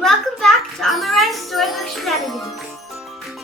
and welcome back to Amoré Storybook Shenanigans.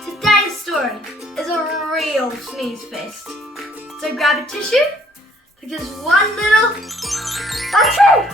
Today's story is a real sneeze fest. So grab a tissue, because one little Achoo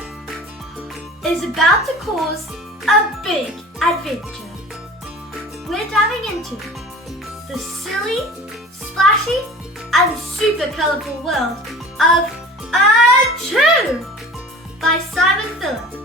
is about to cause a big adventure. We're diving into the silly, splashy, and super colourful world of Achoo by Simon Phillip,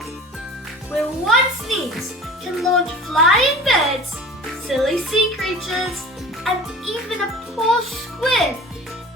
where one sneeze can launch flying birds, silly sea creatures, and even a poor squid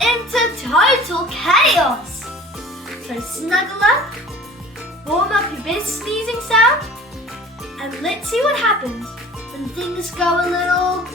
into total chaos. So snuggle up, warm up your best sneezing sound, and let's see what happens when things go a little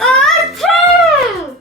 Achoo!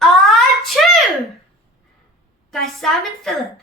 Achoo! By Simon Phillip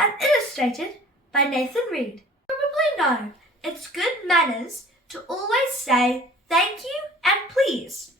and illustrated by Nathan Reed. You probably know it's good manners to always say thank you and please.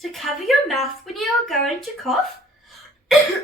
To cover your mouth when you are going to cough and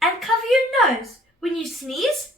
cover your nose when you sneeze.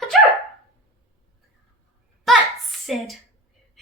Achoo! But Sid,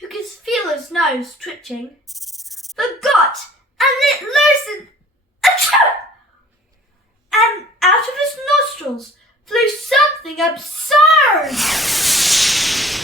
who could feel his nose twitching, forgot and let loose an achoo! And out of his nostrils flew something absurd!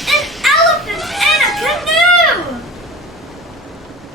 An elephant in a canoe!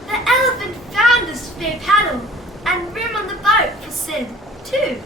The elephant found a spare paddle and room on the boat for Sid, too.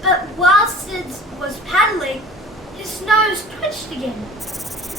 But while Sid was paddling, his nose twitched again,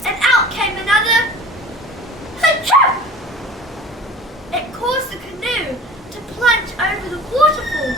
and out came another achoo! It caused the canoe to plunge over the waterfall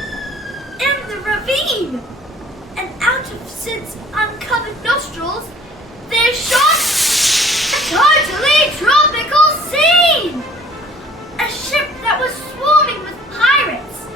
in the ravine, and out of Sid's uncovered nostrils there shot a totally tropical scene! A ship that was swarming with pirates.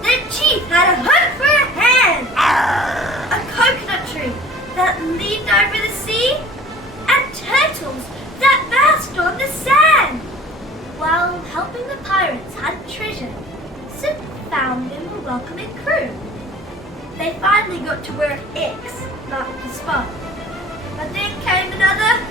The chief had a hook for a hand, a coconut tree that leaned over the sea, and turtles that basked on the sand. While helping the pirates hunt treasure, Sid found them a welcoming crew. They finally got to where an X marked the spot. But then came another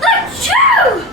Achoo!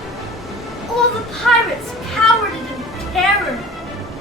All the pirates cowered in terror,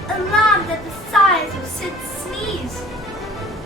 alarmed at the size of Sid's sneeze.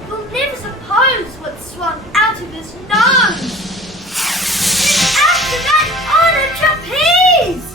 You'll never suppose what swung out of his nose. And after that, on a trapeze!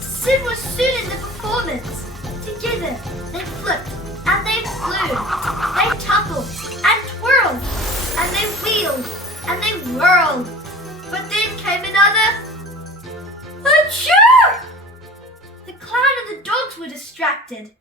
Sid was soon in the performance. Together, they flipped and they flew. They toppled and twirled and they wheeled and they whirled. But then came another Achoo! The clown and the dogs were distracted.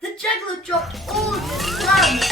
The juggler dropped all of his plums.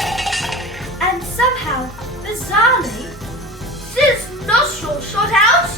And somehow, bizarrely, Sid's nostril shot out,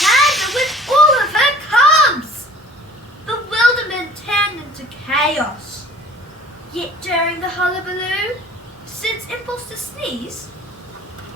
tagged with all of her cubs. Bewilderment turned into chaos. Yet during the hullabaloo, Sid's impulse to sneeze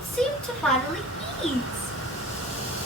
seemed to finally ease.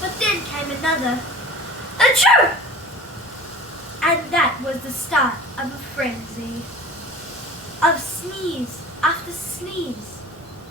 But then came another Achoo! And that was the start of a frenzy. Of sneeze after sneeze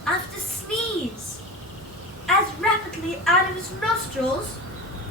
after sneeze. As rapidly out of his nostrils,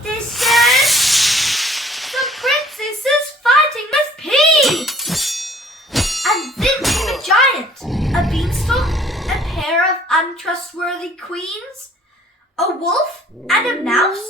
there stirred some princesses fighting with peas. And then came a giant, a beanstalk, a pair of untrustworthy queens, a wolf and a mouse,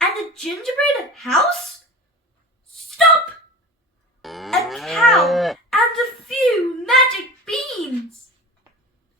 and a gingerbread house? Stop! A cow and a few magic beans.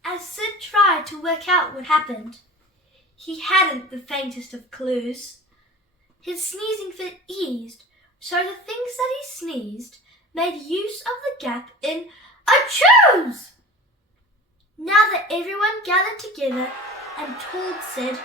As Sid tried to work out what happened, he hadn't the faintest of clues. His sneezing fit eased, so the things that he sneezed made use of the gap in Achoo's. Now that everyone gathered together and told Sid,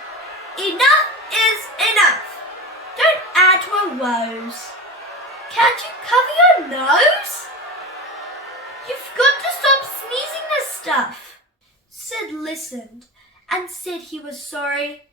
enough is enough. Don't add to our woes. Can't you cover your nose? You've got to stop sneezing this stuff. Sid listened and said he was sorry,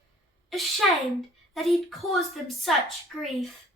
ashamed that he'd caused them such grief.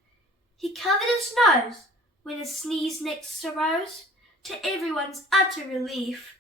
He covered his nose when a sneeze next arose, to everyone's utter relief.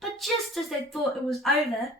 But just as they thought it was over,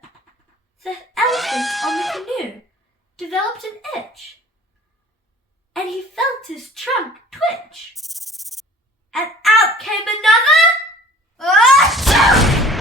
the elephant on the canoe developed an itch, and he felt his trunk twitch. And out came another Achoo!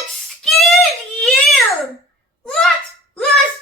Excuse you! What was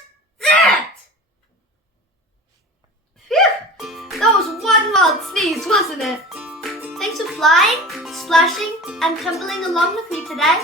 that? Phew! That was one wild sneeze, wasn't it? Thanks for flying, splashing, and tumbling along with me today.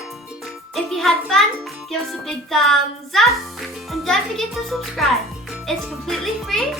If you had fun, give us a big thumbs up, and don't forget to subscribe. It's completely free,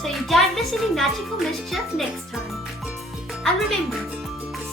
so you don't miss any magical mischief next time. And remember,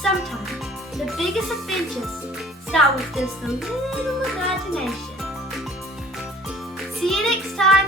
sometimes the biggest adventures start with just a little imagination. See you next time.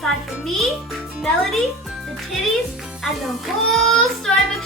Bye from me, Melody, the Teddies, and the whole Storybook